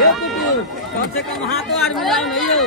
ये कुटू कम से कम हाथ और मिलाओ नहीं हो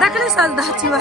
दखली साल दाची बा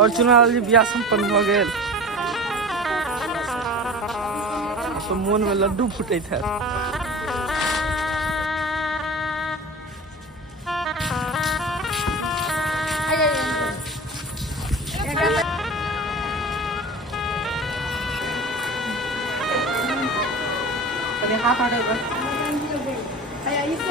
और चुनाव जी बियाह संपन्न हो गए तो मन में लड्डू फूटे थे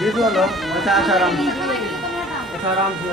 ये तो लो अच्छा आराम से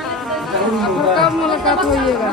कब मुलाकात होइएगा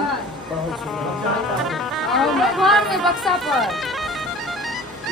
घर में बक्सा पर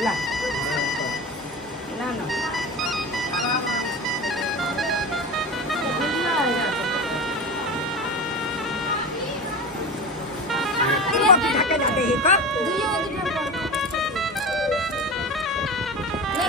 ला ना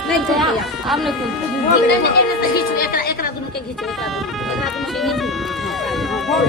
नहीं भैया आप नहीं खींचो एकरा दोनों के खींचो एकरा दोनों के खींचो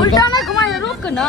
उल्टा नहीं घुमाइए रुक ना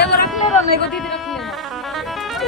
एगो रखले रहो एगो दीदी रखले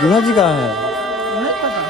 दूल्हा जी कहाँ है?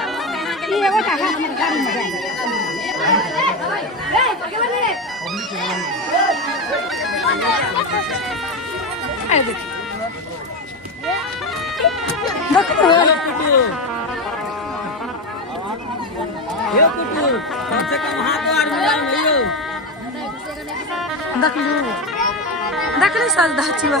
दखली साल दाची बा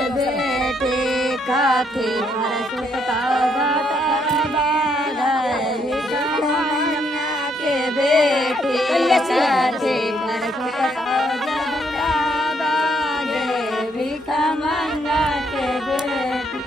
बेटे काथे के बेटे काथे के बेटी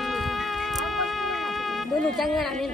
दोनों चंगेरा नहीं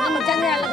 हम चंगेरा लग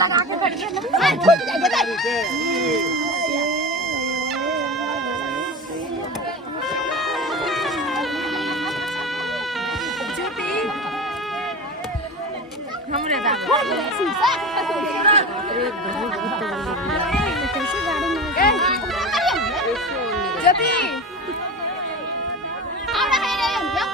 लगा के बैठ गया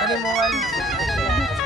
हमरे मोबाइल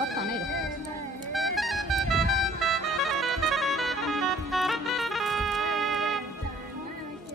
पता नहीं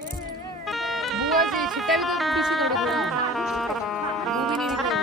बुआ जी छिट्टा भी तो पीछे थोड़ा थोड़ा वो भी नहीं दिख रहा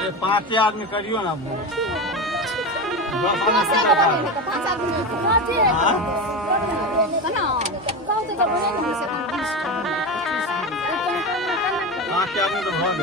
अरे 5 आदमी करियो ना 10 आदमी तो बहुत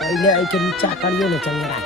पहले आई के नीचा करियो ना चंगेरा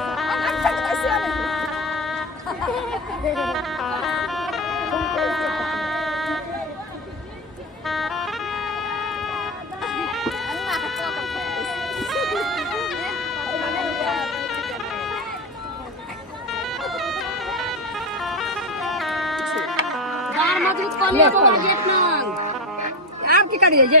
आप की करिए जे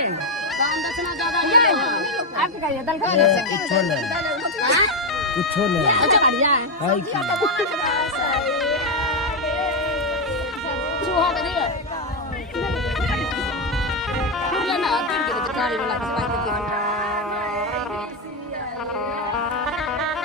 दान दक्षिणा ज्यादा ले लो आप की करिए दल का कुछ नहीं अच्छा करिया है चूहा दे पूरा ना तीन के गाड़ी वाला के पास के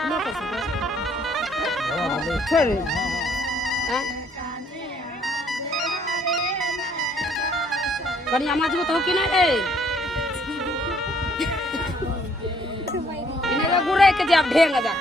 नो कर सकते छोड़ हां बढ़िया मजबूत हो कि नहीं रे इन्हें गुड़े के जब ढेंग जा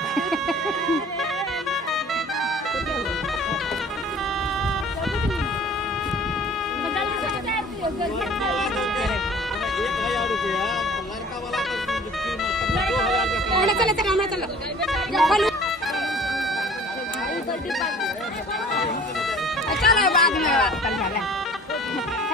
चलो बाद में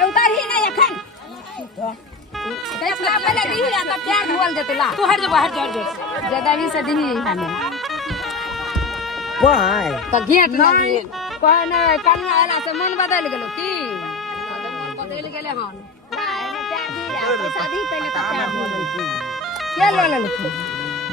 उतार ही नहीं अखन देख ला पहले दी या तब प्यार धोल देते ला तू हट जा ज्यादा भी से दी हमें Why? तो घेट नहीं कोन कन्या वाला से मन बदल गेलो की मन बदल गेले हन ना प्यार दी या शादी पहले तो प्यार बोल के लो ले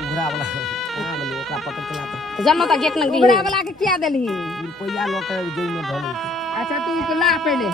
घुरा वाला हां बोलो ओकरा पकड़ के लाता जन्म तक गेट न दी घुरा वाला के क्या देलही रुपया लोग के जेल में धोले अच्छा तू के ला पहले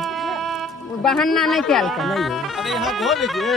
बहाना नहीं कैल के अरे यहां धो लीजिए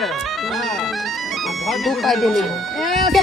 तू कह देली ए के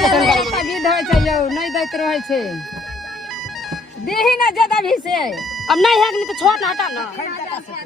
विध होय छै यौ नहीं दैत रहै छै देही ना ज्यादा भी से अब नहीं है नहीं तो छोड़ ना हटा ना जे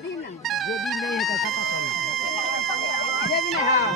भी नहीं है तो खाता चल जे भी नहीं हां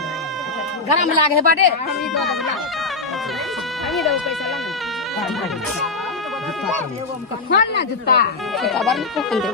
गरम लागे है बाटे हम ई दो दला हम ई दो पैसा ला ना खोल ना जूता जूता बार को खोल दे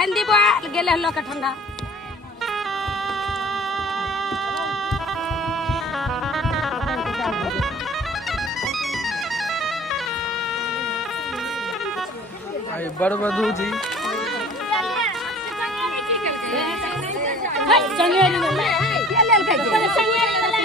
अंदी बा गेले हल्लो का ठंडा आई बड़बधू जी चंगेरी ले के लेल के चंगेरी ले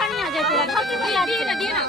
कन्या जैसे हम दिया दी ना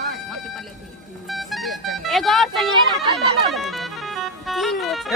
एगो और चंगेरी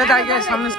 ए दाइए सामने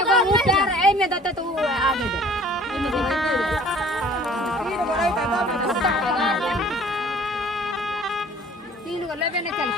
एगो ऊपर ए में देते तो आगे दे तीन गो लेबे निकल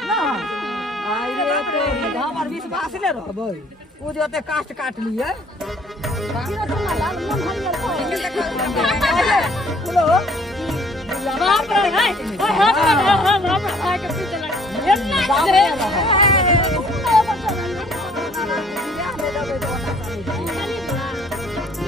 आई रे तो हमर विश्वास ने रखबै ओ जते कास्ट काट लिए हेलो बाप रे हाय हम के पीछे लग इतना से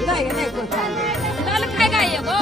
नहीं कोई दाल खाएगा एगो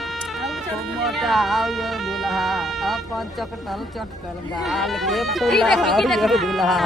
मोटा आओ दुल्हा अपन चकटल चटकल गाल के फूला आओ दुल्हा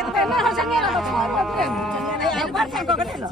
इतना हो संगे ना छोड़ एक बार से को करे लो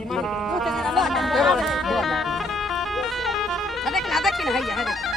देख ना है